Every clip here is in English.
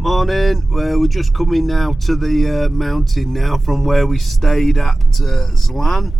Morning. We're just coming now to the mountain now from where we stayed at Zlan.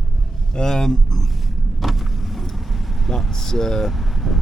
That's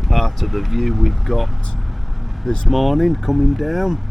part of the view we've got this morning coming down.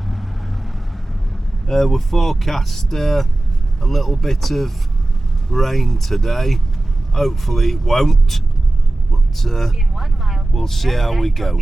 We're forecast a little bit of rain today. Hopefully it won't, but in 1 mile, we'll see how we go.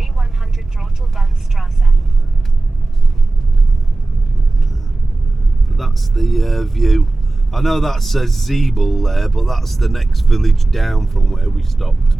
That's the view. I know that says Zeeble there, but that's the next village down from where we stopped.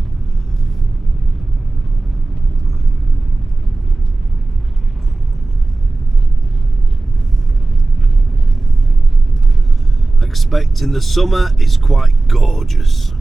Expecting the summer is quite gorgeous.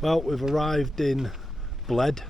Well, we've arrived in Bled.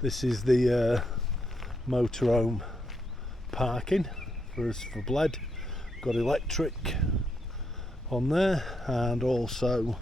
This is the motorhome parking for us for Bled. Got electric on there, and also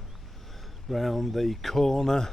round the corner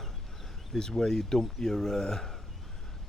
is where you dump your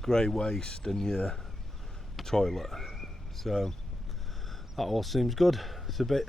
grey waste and your toilet. So that all seems good. It's a bit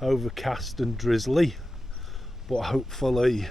overcast and drizzly, but hopefully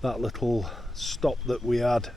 that little stop that we had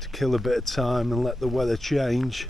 to kill a bit of time and let the weather change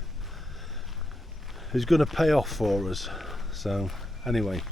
is going to pay off for us. So anyway,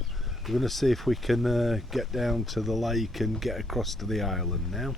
we're going to see if we can get down to the lake and get across to the island now.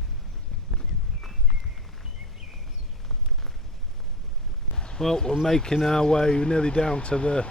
Well, we're making our way nearly down to the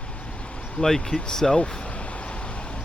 lake itself.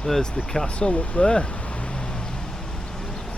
There's the castle up there.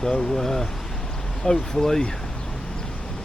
So hopefully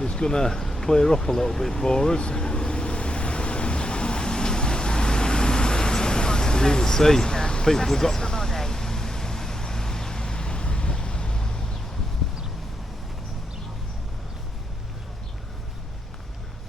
it's going to clear up a little bit for us.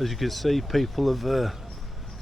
As you can see, people have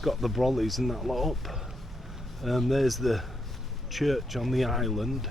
got got the brollies and that lot up. There's the church on the island,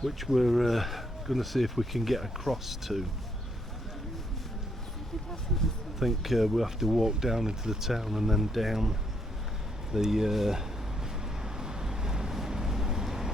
which we're going to see if we can get across to. I think we'll have to walk down into the town and then down the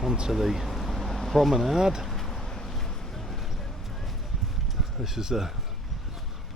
onto the promenade. This is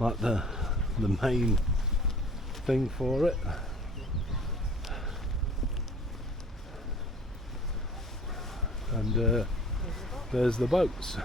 like the main thing for it. And there's the boats.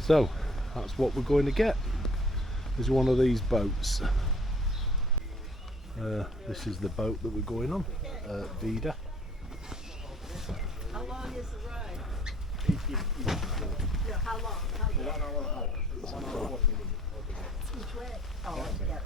So that's what we're going to get, is one of these boats. This is the boat that we're going on, Vida. How long is the ride? Yeah, how long? 1 hour and a half. Each way? Oh, together.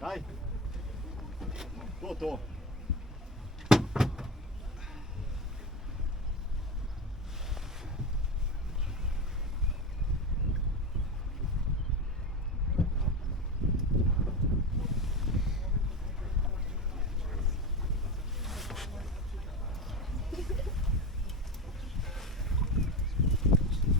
Dai, Toto.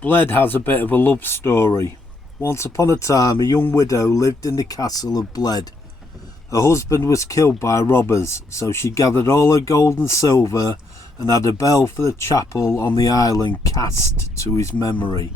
Bled has a bit of a love story. Once upon a time, a young widow lived in the castle of Bled. Her husband was killed by robbers, so she gathered all her gold and silver and had a bell for the chapel on the island cast to his memory.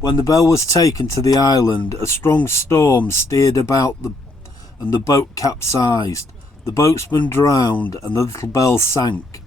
When the bell was taken to the island, a strong storm steered about and the boat capsized. The boatsman drowned and the little bell sank.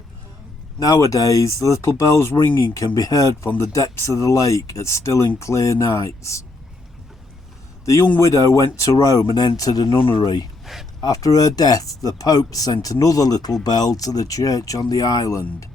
Nowadays, the little bell's ringing can be heard from the depths of the lake at still and clear nights. The young widow went to Rome and entered a nunnery. After her death, the Pope sent another little bell to the church on the island.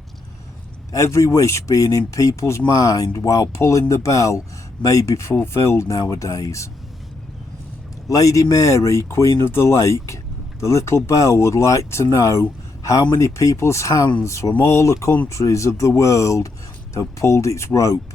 Every wish being in people's mind while pulling the bell may be fulfilled nowadays. Lady Mary, Queen of the Lake, the little bell would like to know how many people's hands from all the countries of the world have pulled its rope.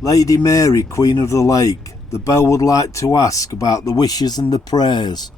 Lady Mary, Queen of the Lake, the bell would like to ask about the wishes and the prayers.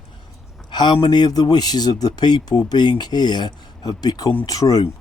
How many of the wishes of the people being here have become true?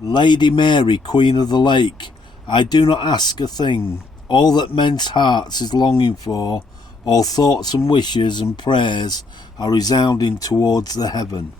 Lady Mary, Queen of the Lake, I do not ask a thing. All that men's hearts is longing for, all thoughts and wishes and prayers are resounding towards the heaven.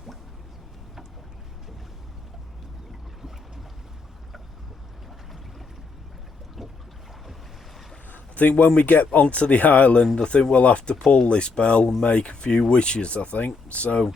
I think when we get onto the island, I think we'll have to pull this bell and make a few wishes, I think. So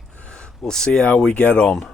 we'll see how we get on.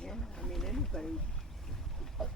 Yeah, I mean, anybody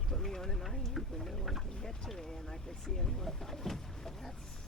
put me on an island where no one can get to me and I can see anyone coming. That's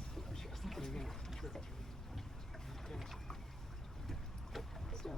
so.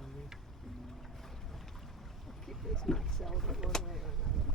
I'll keep this myself one way or another.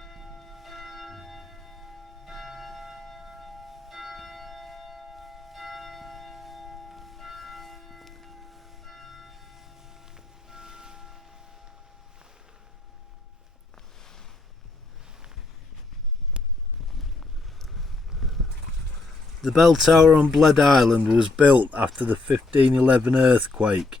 The bell tower on Bled Island was built after the 1511 earthquake.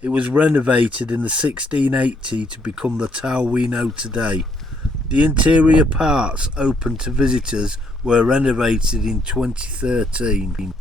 It was renovated in the 1680 to become the tower we know today. The interior parts open to visitors were renovated in 2013.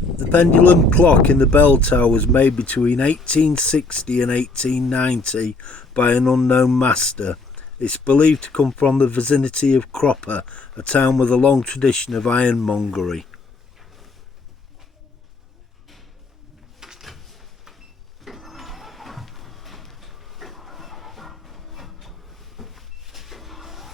The pendulum clock in the bell tower was made between 1860 and 1890 by an unknown master. It's believed to come from the vicinity of Cropper, a town with a long tradition of ironmongery.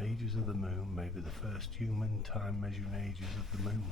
Ages of the moon, maybe the first human time measuring ages of the moon.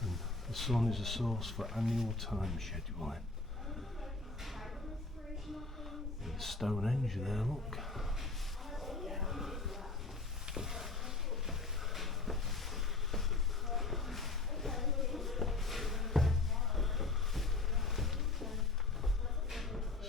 And the sun is a source for annual time scheduling. Stonehenge there, look.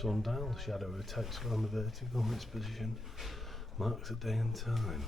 Sundial, shadow rotates around the vertical in its position, marks the day and time.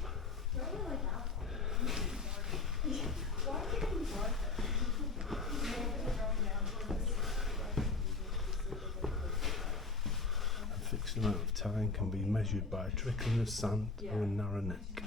A fixed amount of time can be measured by a trickling of sand or a narrow neck.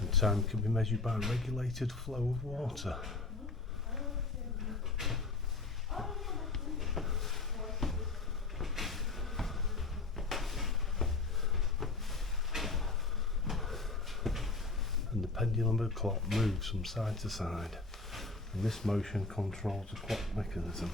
And time can be measured by a regulated flow of water. And the pendulum of the clock moves from side to side, and this motion controls the clock mechanism.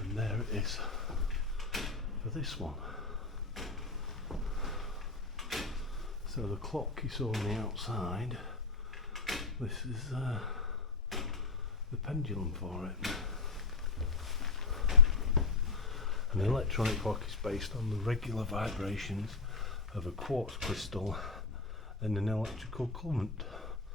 And there it is for this one. So the clock you saw on the outside, this is the pendulum for it. An electronic clock is based on the regular vibrations of a quartz crystal and an electrical current.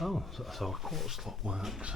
Oh, so that's how a quartz clock works.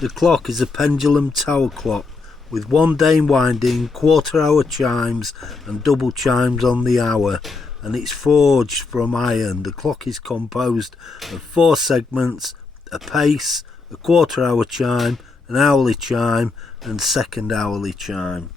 The clock is a pendulum tower clock with one day winding, quarter-hour chimes and double chimes on the hour, and it's forged from iron. The clock is composed of 4 segments: a pace, a quarter-hour chime, an hourly chime and second hourly chime.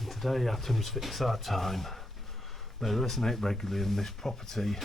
And today atoms fix our time. They resonate regularly, and this property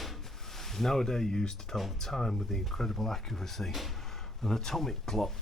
is nowadays used to tell the time with the incredible accuracy. An atomic clock.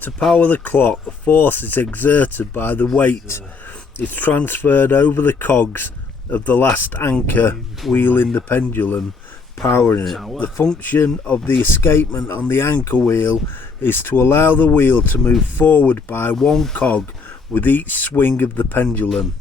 To power the clock, the force is exerted by the weight. It's transferred over the cogs of the last anchor wheel in the pendulum, powering it. The function of the escapement on the anchor wheel is to allow the wheel to move forward by one cog with each swing of the pendulum.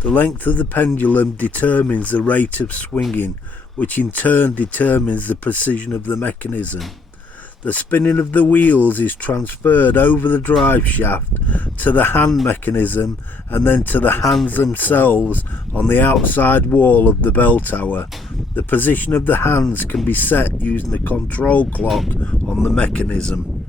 The length of the pendulum determines the rate of swinging, which in turn determines the precision of the mechanism. The spinning of the wheels is transferred over the drive shaft to the hand mechanism and then to the hands themselves on the outside wall of the bell tower. The position of the hands can be set using the control clock on the mechanism.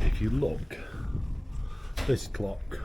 If you look, this clock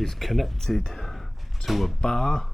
is connected to a bar.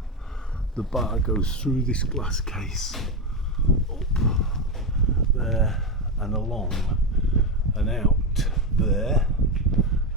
The bar goes through this glass case, up there and along and out there,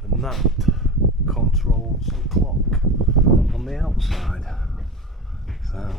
and that controls the clock on the outside. So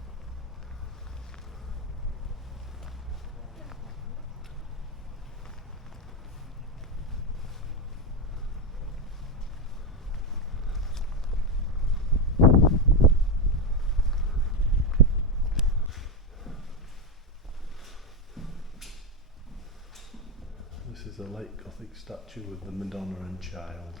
this is a late Gothic statue of the Madonna and Child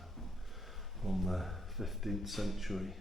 from the 15th century.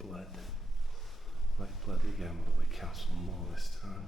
Bled. Like Bled again, but we castle more this time.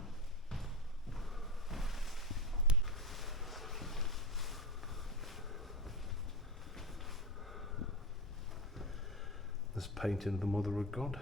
This painting of the Mother of God,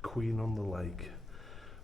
Queen on the Lake,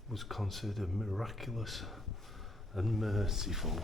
was considered miraculous and merciful.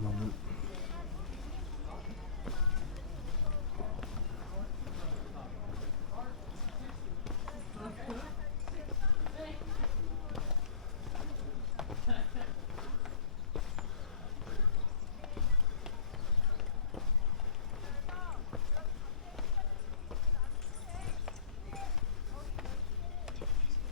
Moment.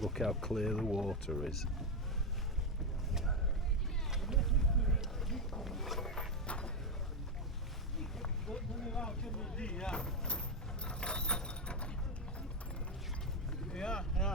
Look how clear the water is.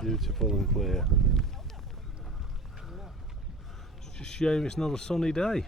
Beautiful and clear. It's just a shame it's not a sunny day.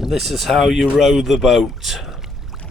And this is how you row the boat.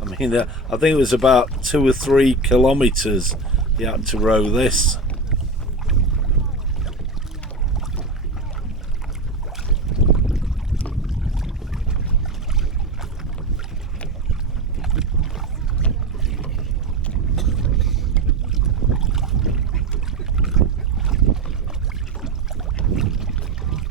I mean, I think it was about 2 or 3 kilometres you had to row this.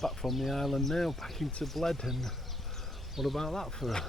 Back from the island now, back into Bled, and what about that for a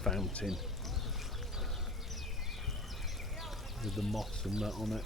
fountain? With the moss and that on it.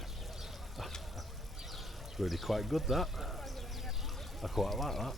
It's really quite good, that. I quite like that.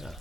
Yeah.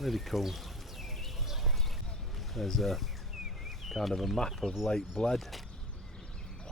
Really cool. There's a kind of a map of Lake Bled.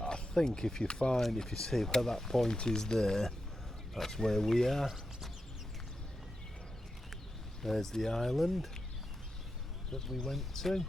I think if you see where that point is there, that's where we are. There's the island that we went to.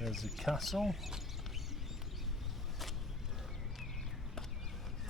There's the castle.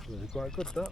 Really quite good, that.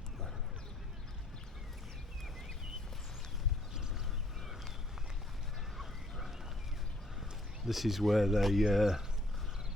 This is where they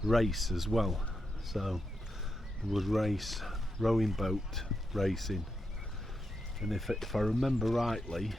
race as well. So they would race rowing boat racing, and if I remember rightly,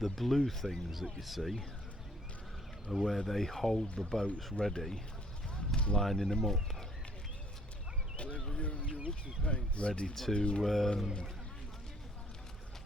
the blue things that you see are where they hold the boats ready, lining them up, ready to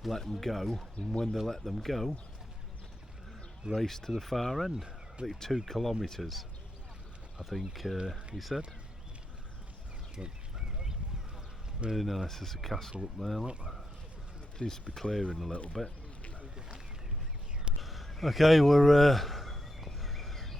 let them go, and when they let them go, race to the far end. I think 2 kilometres, I think he said. But really nice. There's a castle up there, look. Seems to be clearing a little bit. Okay, we're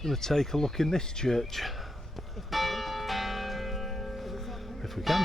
going to take a look in this church. If we can.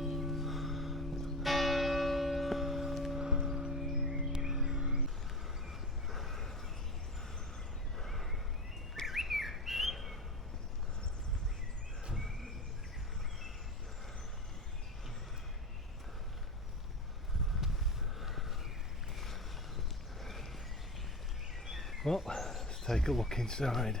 Well, let's take a look inside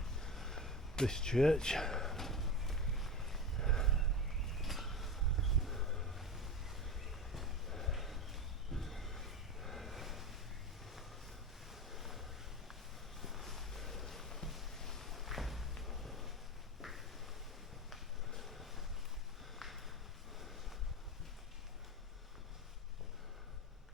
this church.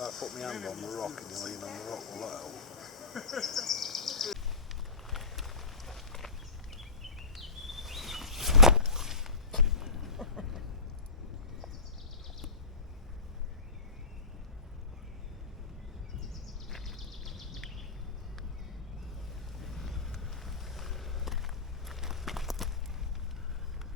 I put my hand on the rock and you lean on the rock, will that help?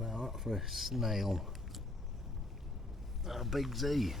About that for a snail. How big's he?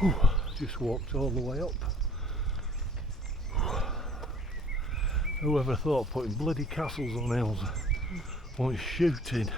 Whew, just walked all the way up. Whoever thought putting bloody castles on hills was shooting?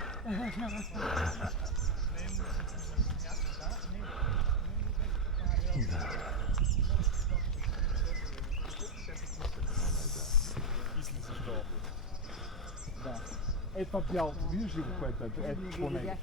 Это пьял, видишь, какой-то, это туннель.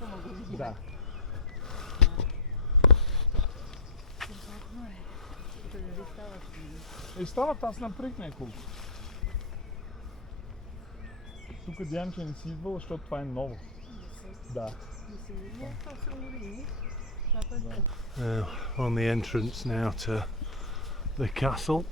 Да. И става аз наприх няколко. Тук Дианче не си идвала, защото това е ново. Да. On the entrance now to the castle.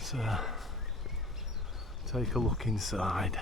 So let's take a look inside.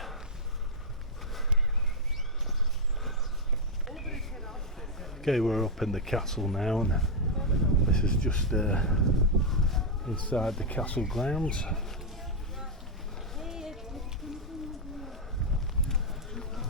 Okay, we're up in the castle now, and this is just inside the castle grounds.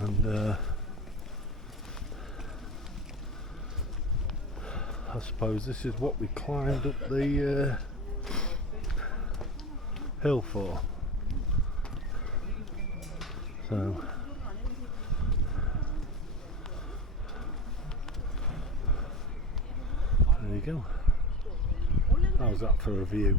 And I suppose this is what we climbed up the hill for. So there you go. How's that for a view?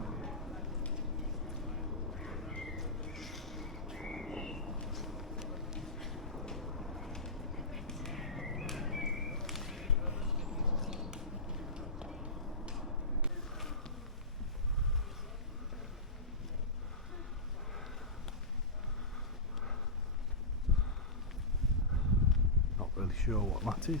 Really sure what that is.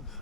It's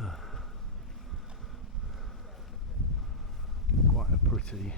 quite a pretty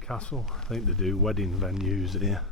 castle. I think they do wedding venues here.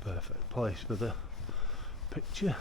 Perfect place for the picture.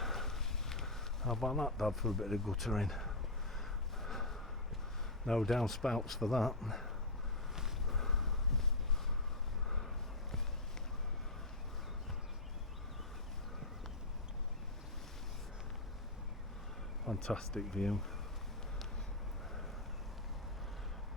How about that, Dad, for a bit of guttering? No downspouts for that. Fantastic view.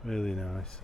Really nice.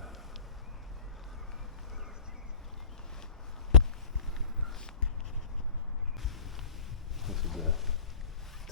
This is a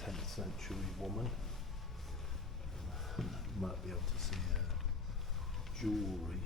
10th century woman. You might be able to see her jewellery.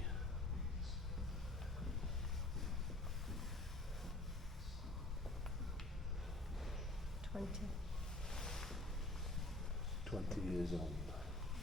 Twenty years old.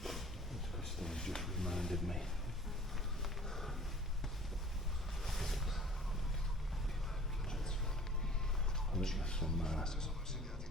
This crystal's just reminded me. I think there's some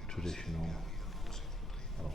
traditional. Oh.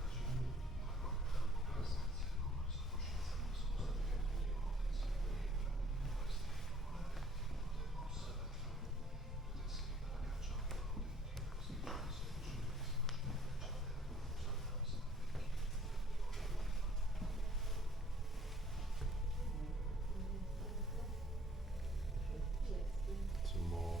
Some more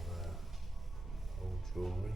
old jewellery.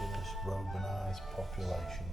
indigenous Romanized population.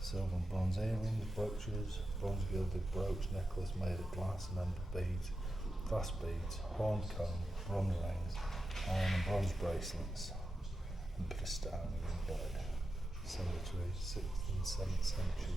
Silver and bronze earrings, brooches, bronze gilded brooch, necklace made of glass and amber beads, glass beads, horn comb, bronze rings, iron and bronze bracelets, and put a star in Bled. Cemetery, 6th and 7th century.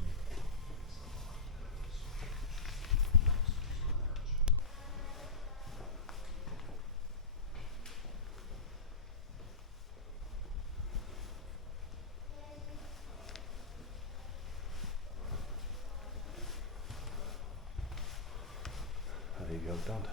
There you go, Dad.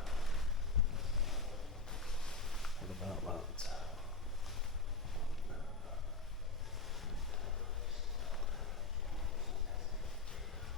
What about that?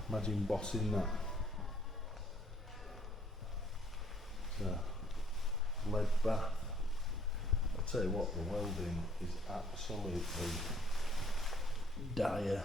Imagine bossing that. The lead bath. I'll tell you what, the welding is absolutely dire.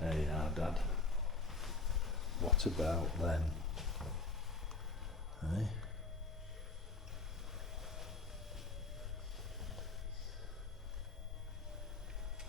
There you are, Dad. What about then? Eh?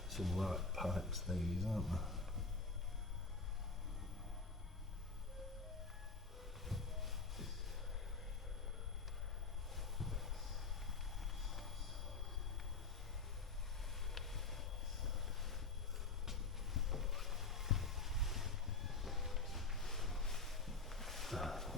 Some light pipes these, aren't there?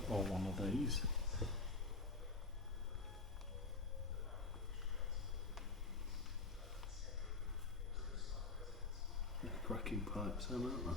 Or one of these. They're cracking pipes then, aren't they?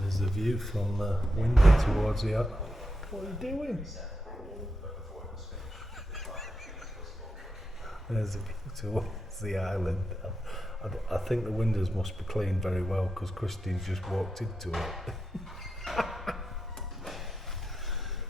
There's the view from the window towards the up. What are you doing? There's the view towards the island. I think the windows must be cleaned very well because Christine's just walked into it.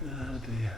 Oh dear.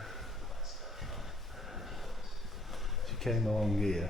She came along here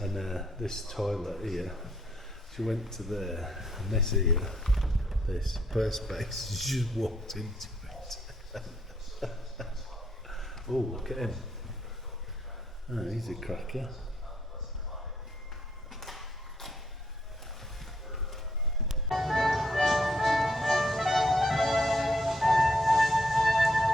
and this toilet here, she went to there and this here, this perspace, she just walked into it. Oh, look at him. Oh, he's a cracker.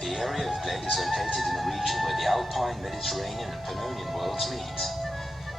The area of Bled is located in a region where the Alpine, Mediterranean and Pannonian worlds meet.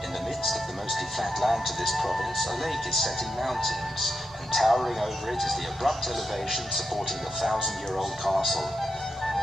In the midst of the mostly flat land to this province, a lake is set in mountains, and towering over it is the abrupt elevation supporting the 1,000-year-old castle.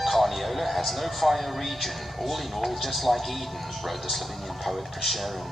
Carniola has no fire region, all in all just like Eden, wrote the Slovenian poet Prešeren.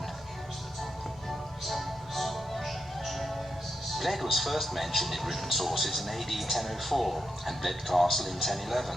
Bled was first mentioned in written sources in AD 1004 and Bled Castle in 1011.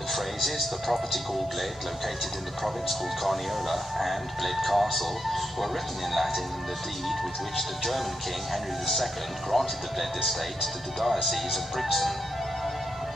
The phrases, the property called Bled, located in the province called Carniola, and Bled Castle, were written in Latin in the deed with which the German king Henry II granted the Bled estate to the diocese of Brixen.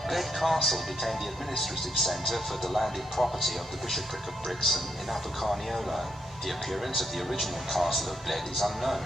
Bled Castle became the administrative centre for the landed property of the bishopric of Brixen in Upper Carniola. The appearance of the original castle of Bled is unknown.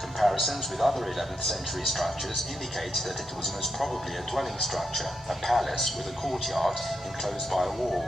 Comparisons with other 11th century structures indicate that it was most probably a dwelling structure, a palace with a courtyard enclosed by a wall.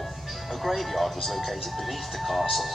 A graveyard was located beneath the castle.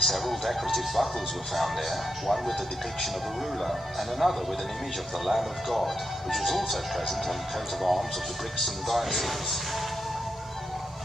Several decorative buckles were found there, one with the depiction of a ruler and another with an image of the Lamb of God, which was also present on the coat of arms of the Brixen diocese.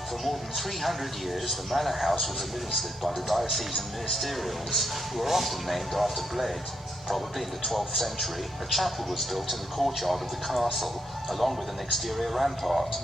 For more than 300 years, the manor house was administered by the diocesan ministerials, who were often named after Bled. Probably in the 12th century, a chapel was built in the courtyard of the castle, along with an exterior rampart.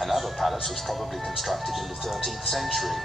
Another palace was probably constructed in the 13th century.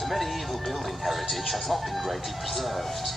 The medieval building heritage has not been greatly preserved.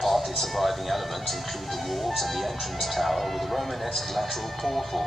Partly surviving elements include the walls and the entrance tower with a Romanesque lateral portal.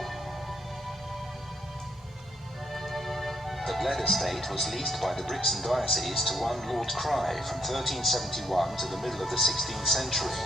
The Bled estate was leased by the Brixton diocese to one Lord Cry from 1371 to the middle of the 16th century.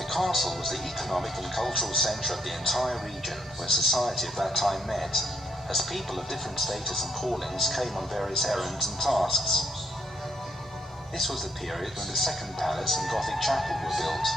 The castle was the economic and cultural centre of the entire region where society of that time met, as people of different status and callings came on various errands and tasks. This was the period when the second palace and Gothic chapel were built.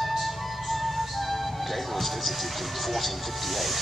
Bled was visited in 1458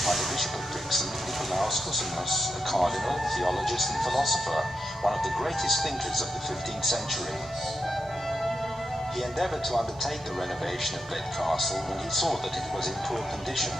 by the Bishop of Brixton, Nicolaus Cusanus, a cardinal, theologist and philosopher, one of the greatest thinkers of the 15th century. He endeavoured to undertake the renovation of Bled Castle when he saw that it was in poor condition.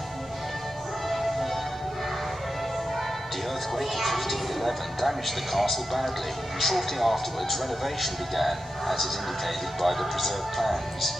The earthquake of 1511 damaged the castle badly, and shortly afterwards renovation began, as is indicated by the preserved plans.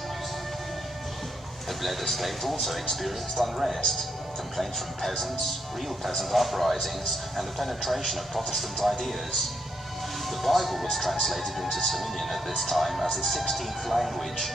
The Bled estate also experienced unrest, complaints from peasants, real peasant uprisings, and the penetration of Protestant ideas. The Bible was translated into Slovenian at this time as a 16th language.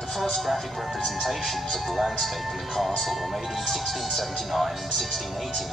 The first graphic representations of the landscape in the castle were made in 1679 and 1689.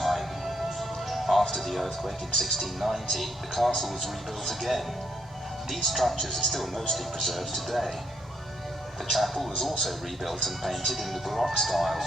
After the earthquake in 1690, the castle was rebuilt again. These structures are still mostly preserved today. The chapel was also rebuilt and painted in the Baroque style.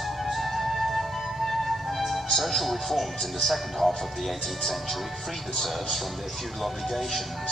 Social reforms in the second half of the 18th century freed the serfs from their feudal obligations.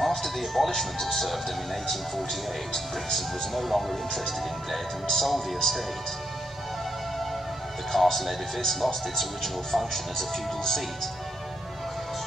After the abolishment of serfdom in 1848, Brixton was no longer interested in Bled and sold the estate. The castle edifice lost its original function as a feudal seat.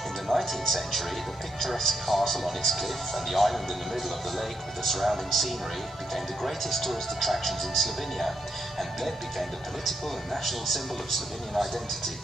In the 19th century, the picturesque castle on its cliff and the island in the middle of the lake with the surrounding scenery became the greatest tourist attractions in Slovenia, and Bled became the political and national symbol of Slovenian identity.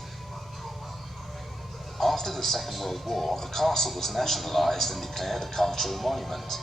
After the Second World War, the castle was nationalised and declared a cultural monument.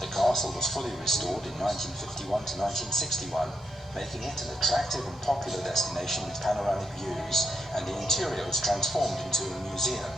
The castle was fully restored in 1951 to 1961, making it an attractive and popular destination with panoramic views, and the interior was transformed into a museum.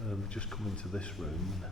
We've just come into this room.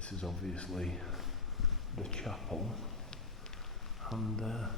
This is obviously the chapel, and well,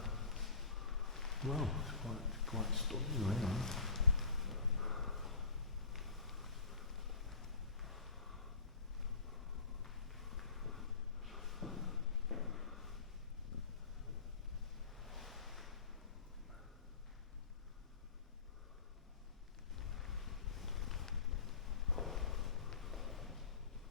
it's quite stunning, really.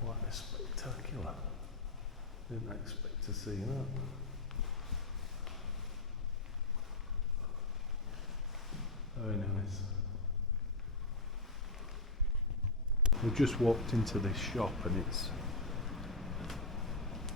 Quite spectacular. Didn't expect to see that. Very nice. We've just walked into this shop and it's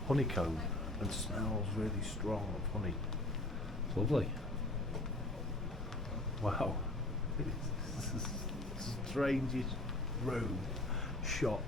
honeycomb and smells really strong of honey. It's lovely. Wow. It's the strangest room, shop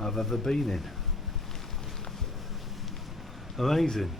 I've ever been in. Amazing.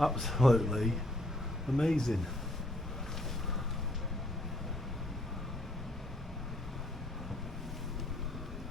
Absolutely amazing.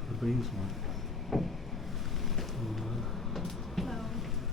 The bees one.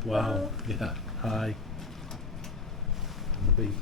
Wow. Yeah. Hi. And the bee.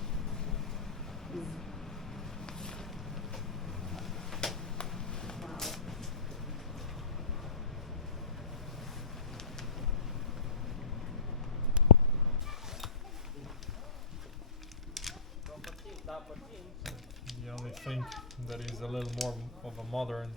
The only thing that is a little more of a modern,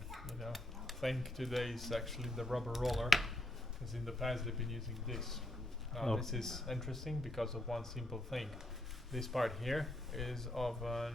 thing today is actually the rubber roller, because in the past they've been using this. Now this is interesting because of one simple thing. This part here is of an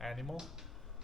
animal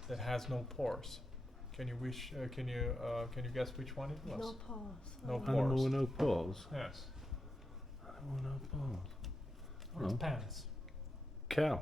that has no pores. Can you can you guess which one it was? No pause. No Animal pores. with no paws. Yes. Animal with no paws. It's Oh. pants. Cow.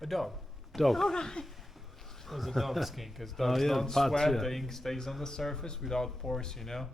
A dog. Dog. All right. It was a dog skin because Oh, dogs yeah, don't pads, sweat. yeah. The ink stays on the surface without pores. You know,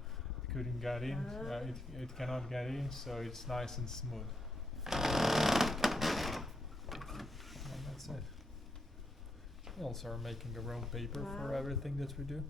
it couldn't get in. It cannot get in, so it's nice and smooth. And that's it. We also are making a road paper for Wow. everything that we do,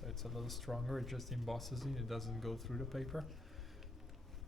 so it's a little stronger. It just embosses it. It doesn't go through the paper.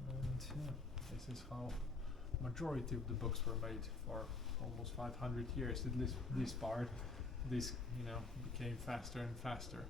And yeah, this is how majority of the books were made for almost 500 years. At least this part, became faster and faster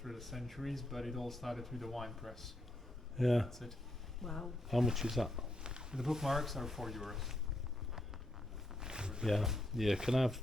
through the centuries. But it all started with the wine press. Yeah. That's it. Wow. How much is that? The bookmarks are €4. Yeah. Yeah. Can I have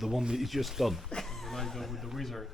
the one that you just done? You like with the wizard?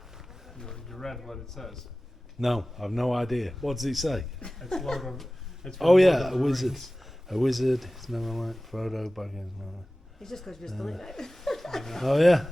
You read what it says. No, I've no idea. What does it say? It's Lord of. It's Oh from yeah, Lord of a the wizard. Rings. A wizard. It's never like Frodo Baggins. No. It's just because you've just done it now. I know. Oh yeah.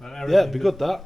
But Yeah, everything it'd be good that.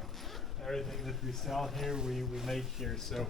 Everything that we sell here, we make here. So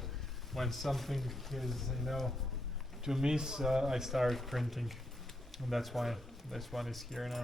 when something is, to miss, I start printing, and that's why this one is here now.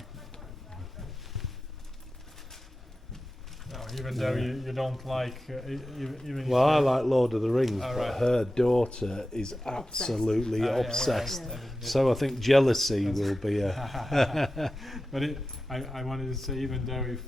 No, even though Yeah. you don't like, even Well, I if like Lord of the Rings, All but right. her daughter is absolutely Ah, yeah, obsessed. right. So I think jealousy That's- will be a. But I wanted to say, even though if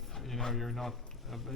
you're not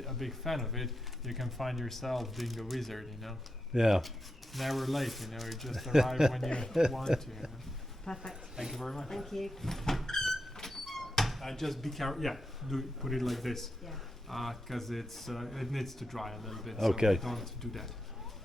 a big fan of it, you can find yourself being a wizard. Yeah. Never late. You just arrive when you want to. Perfect. Thank you very much. Thank you. Just be careful. Yeah, put it like this, Yeah. because it needs to dry a little bit. Okay. So don't do that.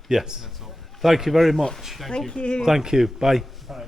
Yes. That's all. Thank you very much. Thank you. Thank you. Bye. Bye. Bye.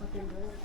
Fucking brilliant.